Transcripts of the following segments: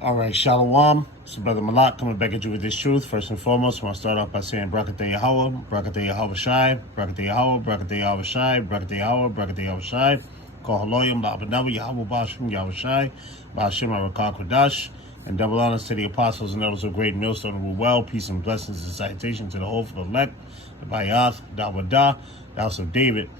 All right, Shalom. It's your brother Malak coming back at you with this truth. First and foremost, I want to start off by saying Brakatah Yahweh, Brakatah Yahweh Shai, Brakatah Yahweh, Brakatah Yahweh Shai, Brakatah Yahweh, Brakatah Yahweh Shai, Call Haloyim, La'abanawa, Yahweh Bashim, Yahweh Shai, Bashim, Arakah Kodash, and double honors to the apostles and elders of great millstone who rule well. Peace and blessings and salutation to the whole for the elect, the Bayath, Dawadah, the house of David.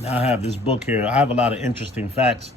Now I have this book here. I have a lot of interesting facts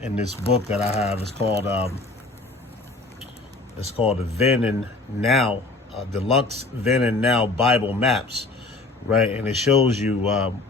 in this book that I have. It's called the Then and Now, Deluxe Then and Now Bible Maps, right? And it shows you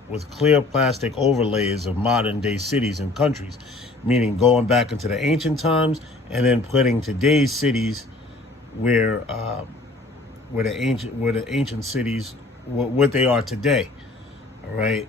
with clear plastic overlays of modern day cities and countries, meaning going back into the ancient times and then putting today's cities where the ancient cities what they are today, all right?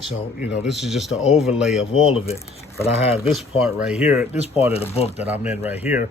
So, this is just an overlay of all of it. But I have this part right here, this part of the book that I'm in right here,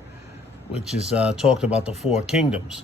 which is talked about the four kingdoms.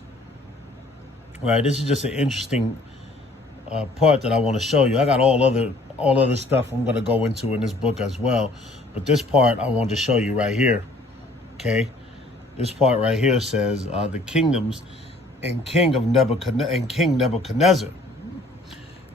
Right, this is just an interesting part that I want to show you. I got all other stuff I'm going to go into in this book as well, but this part I want to show you right here. Okay, this part right here says the kingdoms and King Nebuchadnezzar.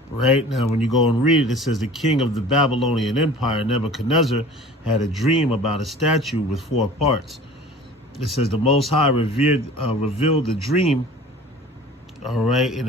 Right now, when you go and read it, it says the king of the Babylonian Empire, Nebuchadnezzar, had a dream about a statue with four parts. It says the Most High revealed the dream, all right, in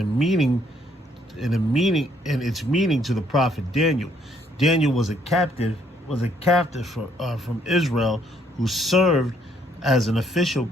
its meaning to the prophet Daniel. Daniel was a captive from Israel who served as an official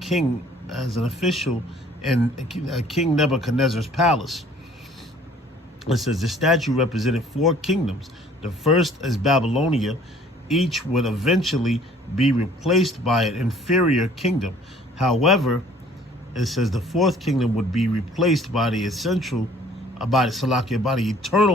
in King Nebuchadnezzar's palace. It says the statue represented four kingdoms. The first is Babylonia. Each would eventually be replaced by an inferior kingdom. However, it says the fourth kingdom would be replaced by the eternal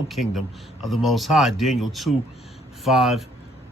kingdom of the Most High. Daniel 2:5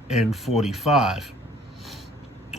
and 45.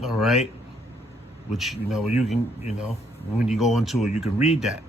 All right, which you can when you go into it, you can read that.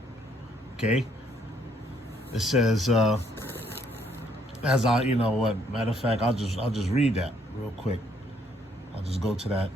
Okay. It says, matter of fact, I'll just read that real quick. I'll just go to that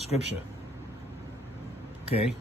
scripture. Okay,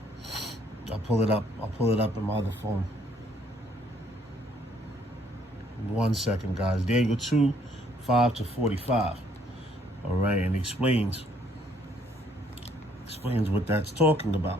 I'll pull it up in my other phone. 1 second, guys. Daniel 2:5 to 45. All right, and explains what that's talking about.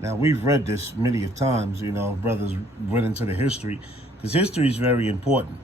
Now, we've read this many of times. Brothers went into the history, because history is very important.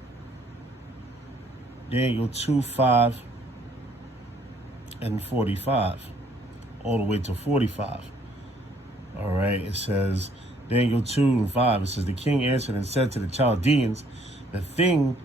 Daniel 2:5 and 45, all the way to 45. All right, it says, Daniel 2:5, it says, the king answered and said to the Chaldeans, the thing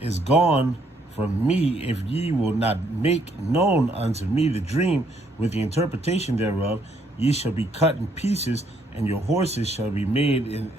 is gone from me, if ye will not make known unto me the dream with the interpretation thereof, ye shall be cut in pieces, and your horses shall be made in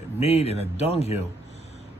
a dunghill.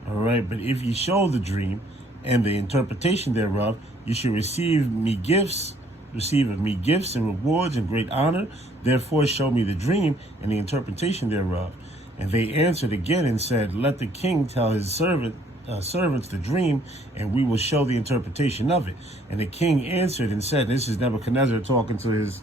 All right, but if ye show the dream and the interpretation thereof, you shall receive of me gifts and rewards and great honor. Therefore show me the dream and the interpretation thereof. And they answered again and said, let the king tell his servants the dream, and we will show the interpretation of it. And the king answered and said, this is Nebuchadnezzar talking to his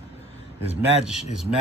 magiles,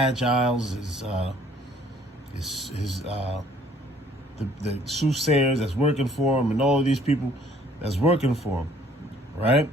the soothsayers that's working for him, and all of these people that's working for him, right?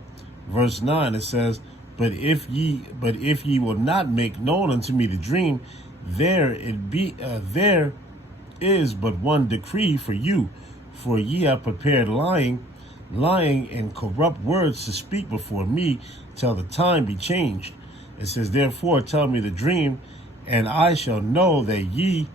Verse 9, it says, but if ye will not make known unto me the dream, there is but one decree for you, for ye have prepared lying and corrupt words to speak before me till the time be changed. It says, therefore tell me the dream, and I shall know that ye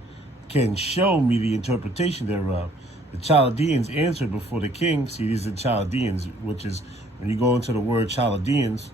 can show me the interpretation thereof. The Chaldeans answered before the king. See, these are Chaldeans, which is, when you go into the word Chaldeans,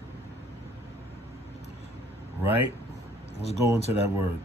right? Let's go into that word.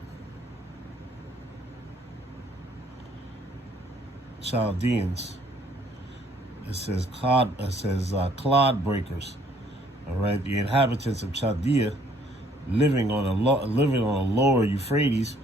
Chaldeans. It says clod breakers. All right, the inhabitants of Chaldea, living on a lower Euphrates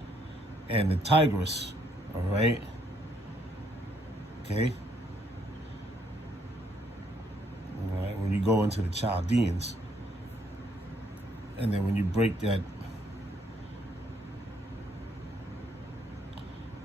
and the Tigris. All right. Okay. All right. When you go into the Chaldeans, and then when you break that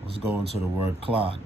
Let's go into the word clod.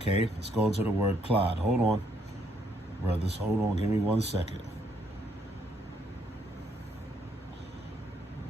Okay, let's go into the word clod. Hold on, brothers. Hold on. Give me 1 second.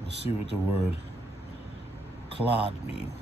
Let's see what the word clod means.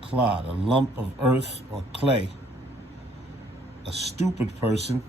Clod, a lump of earth or clay. A stupid person,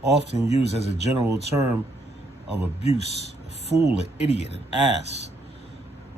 often used as a general term of abuse. A fool, an idiot, an ass.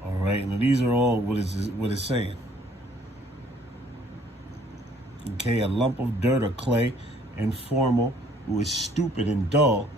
All right, and these are all what it's saying. Okay, a lump of dirt or clay, informal, who is stupid and dull.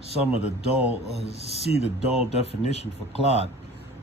Some of the dull, see the dull definition for clod.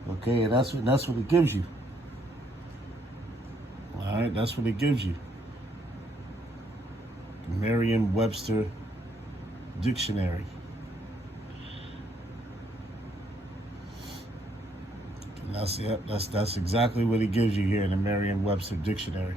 Okay, and that's what it gives you. All right, that's what it gives you. Merriam-Webster Dictionary. And that's exactly what it gives you here in the Merriam-Webster Dictionary.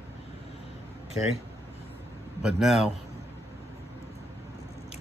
Okay, but now,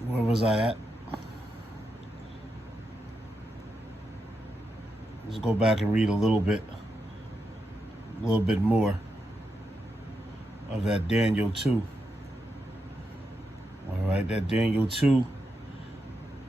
where was I at? Let's go back and read a little bit more of that Daniel 2. All right, that Daniel 2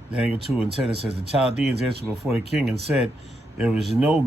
and 10, it says, the Chaldeans answered before the king and said, there is not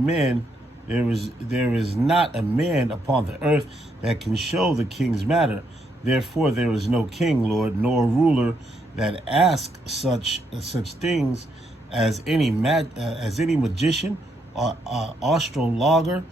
a man upon the earth that can show the king's matter. Therefore there is no king, Lord, nor ruler that ask such things as any magician or astrologer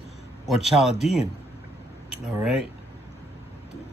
or Chaldean. All right,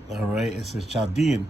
it says Chaldean.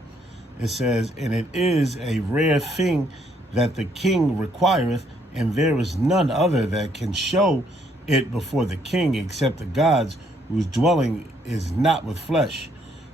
It says, and it is a rare thing that the king requireth, and there is none other that can show it before the king except the gods, whose dwelling is not with flesh.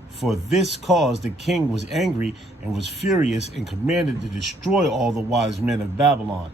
For this cause the king was angry and was furious and commanded to destroy all the wise men of Babylon.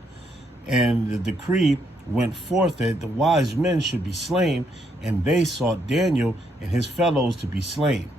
And the decree went forth that the wise men should be slain, and they sought Daniel and his fellows to be slain.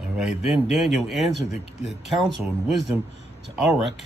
All right, then Daniel answered the counsel in wisdom to Arach,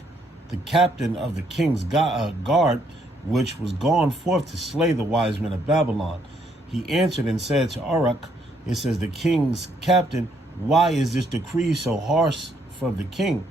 the captain of the king's guard, which was gone forth to slay the wise men of Babylon. He answered and said to Arach, it says, the king's captain, why is this decree so harsh from the king?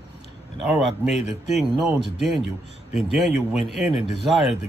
And Arach made the thing known to Daniel. Then Daniel went in and desired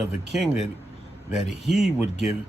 of the king that he would give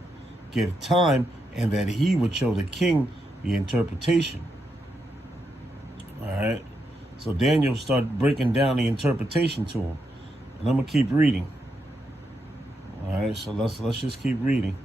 time, and that he would show the king the interpretation. All right. So Daniel started breaking down the interpretation to him. And I'm going to keep reading. All right. So let's just keep reading.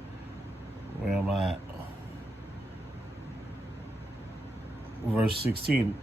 Where am I at? Verse 16.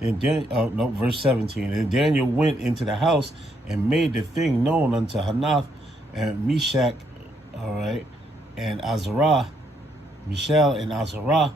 Verse 17. And Daniel went into the house and made the thing known unto Hanath and Meshach, all right, and Azarah, Mishael and Azarah,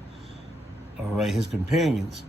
all right, his companions,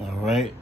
all right.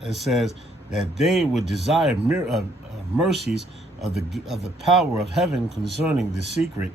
It says that they would desire mercies of the power of heaven concerning the secret.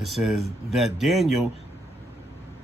It says that Daniel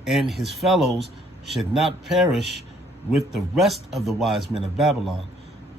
and his fellows should not perish with the rest of the wise men of Babylon.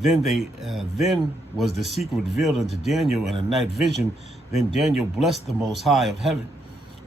Then was the secret revealed unto Daniel in a night vision. Then Daniel blessed the Most High of heaven.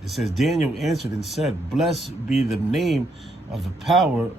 It says, Daniel answered and said, blessed be the name of the power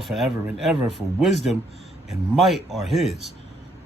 forever and ever, for wisdom and might are his.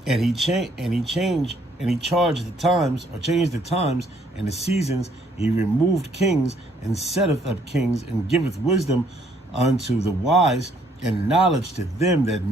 And he changed the times and the seasons. He removed kings and setteth up kings, and giveth wisdom unto the wise, and knowledge to them that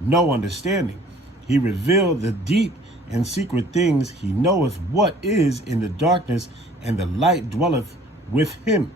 know understanding. He revealed the deep and secret things. He knoweth what is in the darkness, and the light dwelleth with him.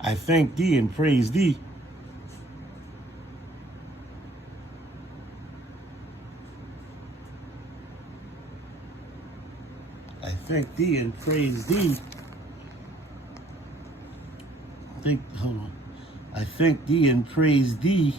I thank thee and praise thee. I thank thee and praise thee. I thank thee and praise thee.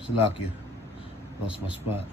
Salakia. Lost my spot.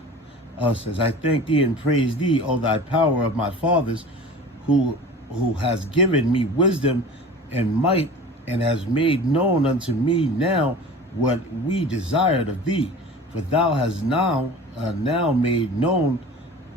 It says, I thank thee and praise thee, O thy power of my fathers, who has given me wisdom and might and hast made known unto me now what we desired of thee. For thou hast now made known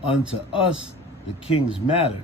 unto us the king's matter.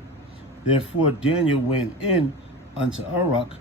Therefore Daniel went in unto Arioch,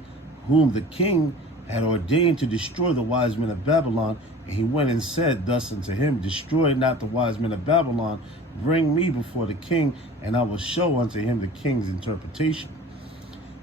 whom the king had ordained to destroy the wise men of Babylon. And he went and said thus unto him, Destroy not the wise men of Babylon, bring me before the king, and I will show unto him the king's interpretation.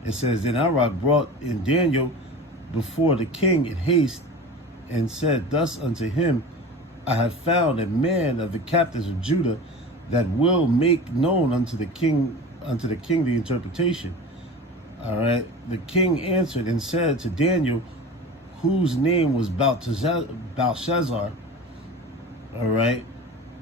It says, Then Arioch brought in Daniel before the king in haste, and said thus unto him, I have found a man of the captives of Judah that will make known unto the king the interpretation. All right. The king answered and said to Daniel, whose name was Belshazzar, all right,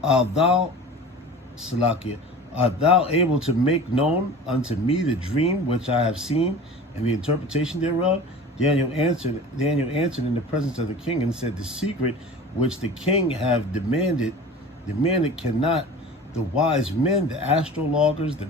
art thou able to make known unto me the dream which I have seen and the interpretation thereof? Daniel answered in the presence of the king and said, The secret which the king have demanded cannot the wise men, the astrologers, the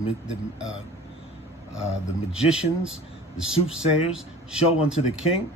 magicians, the soothsayers show unto the king.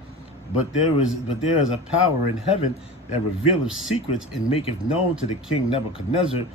But there is a power in heaven that revealeth secrets and maketh known to the king Nebuchadnezzar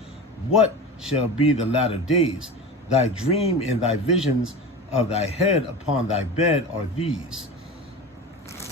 what shall be the latter days. Thy dream and thy visions of thy head upon thy bed are these.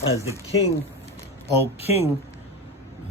As the king, O king,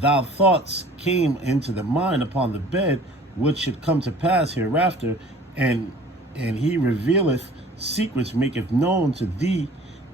thy thoughts came into the mind upon the bed, which should come to pass hereafter, and he revealeth secrets, maketh known to thee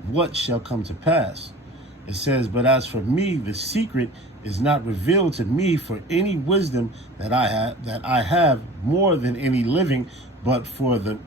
what shall come to pass. It says, But as for me, the secret is not revealed to me for any wisdom that I have more than any living, but for the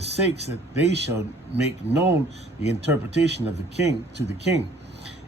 sakes that they shall make known the interpretation of the king to the king,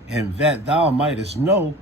and that thou mightest know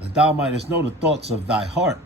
the thoughts of thy heart.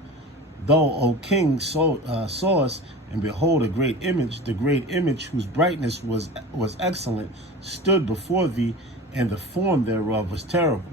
Though, O king, sawest, and behold, a great image, the great image whose brightness was excellent, stood before thee, and the form thereof was terrible.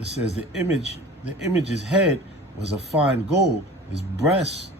It says the image's head was of fine gold, his breasts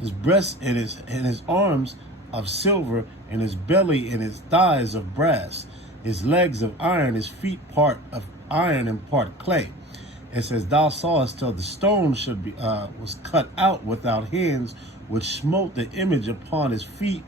and his arms of silver, and his belly and his thighs of brass, his legs of iron, his feet part of iron and part clay. It says, Thou sawest till the stone was cut out without hands, which smote the image upon his feet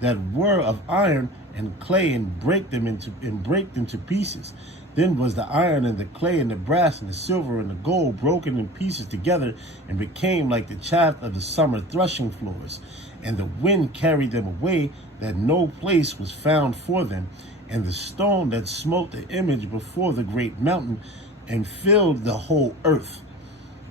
that were of iron and clay, and brake them to pieces. Then was the iron and the clay and the brass and the silver and the gold broken in pieces together, and became like the chaff of the summer threshing floors. And the wind carried them away, that no place was found for them. And the stone that smote the image before the great mountain, and filled the whole earth.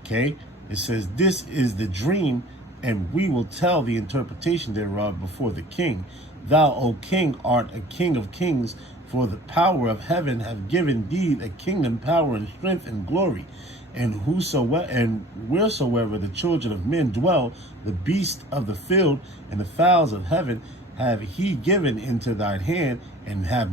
Okay, it says, This is the dream, and we will tell the interpretation thereof before the king. Thou, O king, art a king of kings, for the power of heaven have given thee a kingdom, power, and strength, and glory. And wheresoever the children of men dwell, the beasts of the field and the fowls of heaven have he given into thine hand, and have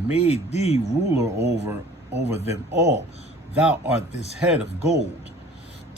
made thee ruler over them all. Thou art this head of gold.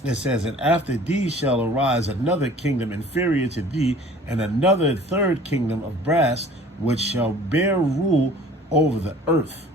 It says, And after thee shall arise another kingdom inferior to thee, and another third kingdom of brass, which shall bear rule over the earth.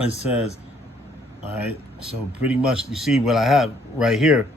It says, all right, so pretty much you see what I have right here,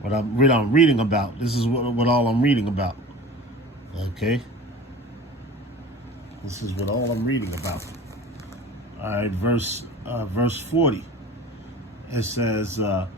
what I'm reading about. This is what all I'm reading about. Okay. This is what all I'm reading about. All right, verse 40. It says, And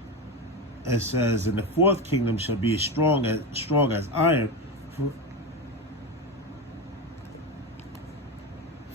the fourth kingdom shall be as strong as iron,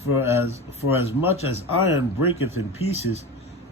for as much as iron breaketh in pieces,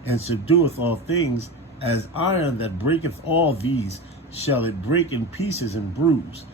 and subdueth all things, as iron that breaketh all these, shall it break in pieces and bruise.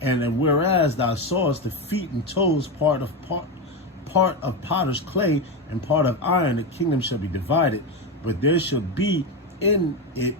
And whereas thou sawest the feet and toes part of potter's clay and part of iron, the kingdom shall be divided, but there shall be in it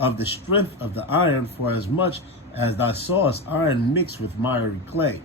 of the strength of the iron, for as much as thou sawest iron mixed with miry clay.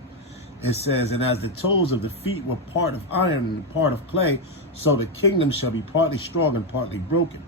It says, And as the toes of the feet were part of iron and part of clay, so the kingdom shall be partly strong and partly broken.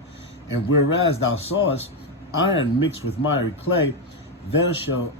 And whereas thou sawest iron mixed with miry clay, they shall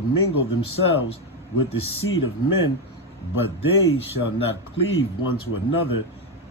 mingle themselves with the seed of men, but they shall not cleave one to another,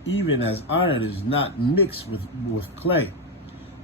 even as iron is not mixed with clay.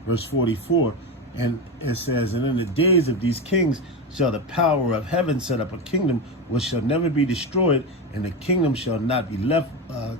Verse 44, and it says, and in the days of these kings shall the power of heaven set up a kingdom which shall never be destroyed, and the kingdom shall not be left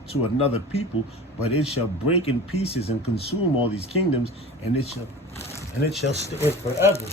to another people, but it shall break in pieces and consume all these kingdoms, and it shall stand forever.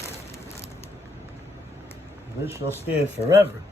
It shall stand forever.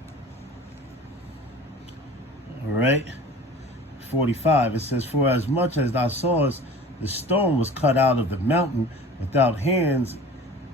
All right. 45, it says, for as much as thou sawest the stone was cut out of the mountain without hands,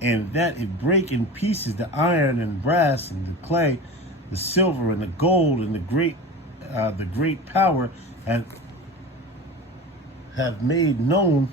and that it break in pieces the iron and brass and the clay, the silver and the gold, and the great power have made known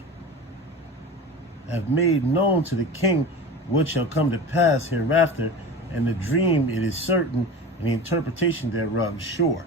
to the king what shall come to pass hereafter, and the dream it is certain, and the interpretation thereof sure.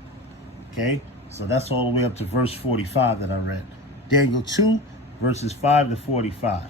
Okay, so that's all the way up to verse 45 that I read. Daniel 2, verses 5 to 45.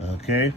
Okay,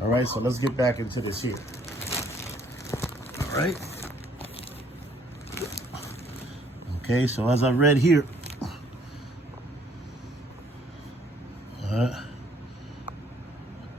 all right, so let's get back into this here. All right. Okay, so as I read here,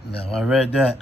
now I read that.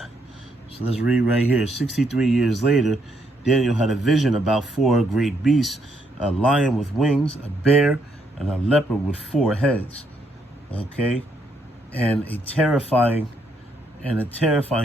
So let's read right here. 63 years later, Daniel had a vision about 4 great beasts, a lion with wings, a bear, and a leopard with 4 heads. Okay, and a terrifying,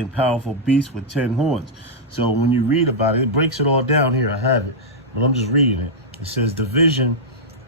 powerful beast with 10 horns. So when you read about it, it breaks it all down here. I have it, but I'm just reading it. It says the vision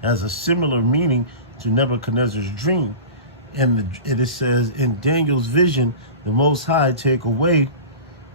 has a similar meaning to Nebuchadnezzar's dream. And it says, in Daniel's vision, the Most High take away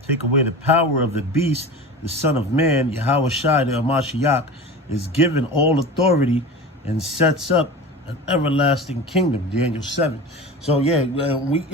the power of the beast, the Son of Man, Yahushua the Hamashiach, is given all authority and sets up an everlasting kingdom, Daniel 7. So yeah, we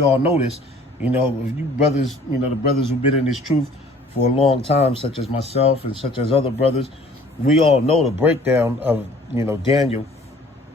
all know this. You know, if you brothers, you know, the brothers who've been in this truth for a long time, such as myself and such as other brothers, we all know the breakdown of, you know, Daniel,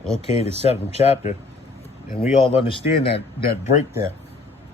okay, the 7th chapter. And we all understand that breakdown,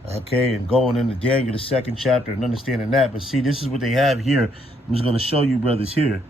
okay, and going into Daniel, the 2nd chapter, and understanding that. But see, this is what they have here. I'm just going to show you brothers here.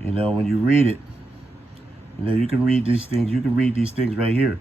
You know, when you read it, you know, you can read these things. You can read these things right here.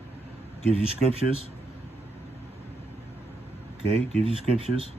Gives you scriptures. Okay, gives you scriptures.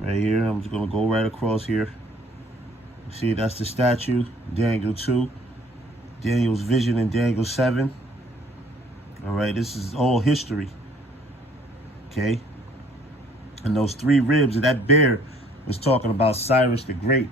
Right here, I'm just going to go right across here. See, that's the statue, Daniel 2. Daniel's vision in Daniel 7. All right, this is all history. Okay. And those 3 ribs of that bear was talking about Cyrus the Great.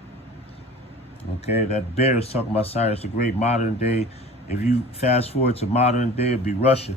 Okay, that bear is talking about Cyrus the Great. Modern day, if you fast forward to modern day, it'd be Russia.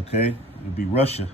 Okay, it'd be Russia.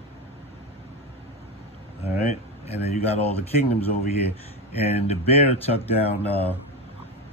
All right, and then you got all the kingdoms over here. And the bear took down, I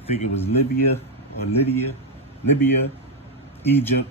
think it was Libya, Egypt,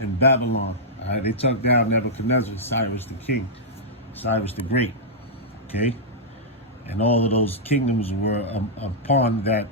and Babylon. All right, they took down Nebuchadnezzar, Cyrus the King, Cyrus the Great. Okay, and all of those kingdoms were upon that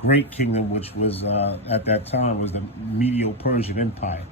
great kingdom, which was at that time was the Medo-Persian Empire.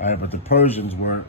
All right, but the Persians were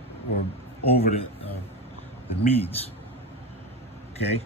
over the Medes. Okay.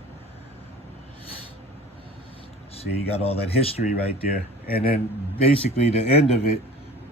See, you got all that history right there. And then basically the end of it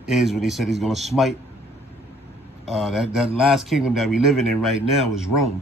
is when he said he's going to smite that last kingdom that we living in right now is Rome.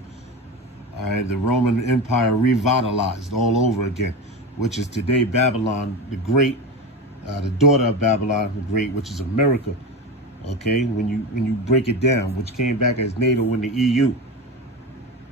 All right, the Roman Empire revitalized all over again, which is today Babylon the Great, the daughter of Babylon the Great, which is America. Okay, when you break it down, which came back as NATO in the EU.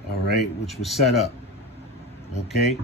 All right, which was set up. Okay,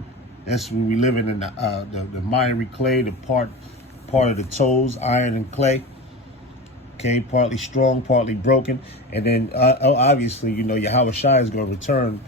that's when we living in the miry clay, the part of the toes, iron and clay. Okay, partly strong, partly broken, and then obviously, you know, Yahushua is going to return,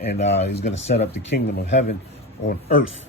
and he's going to set up the kingdom of heaven on earth,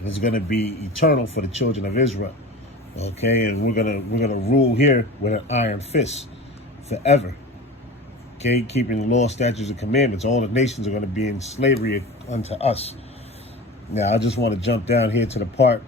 and it's going to be eternal for the children of Israel. Okay, and we're gonna rule here with an iron fist forever. Okay, keeping the law, statutes, and commandments. All the nations are going to be in slavery unto us. Now, I just want to jump down here to the part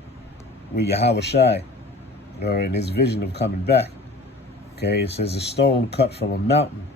where Yahushua, or in his vision of coming back. Okay, it says a stone cut from a mountain.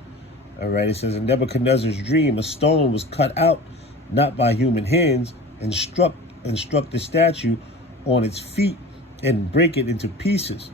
All right, it says in Nebuchadnezzar's dream, a stone was cut out, not by human hands, and struck the statue on its feet and break it into pieces.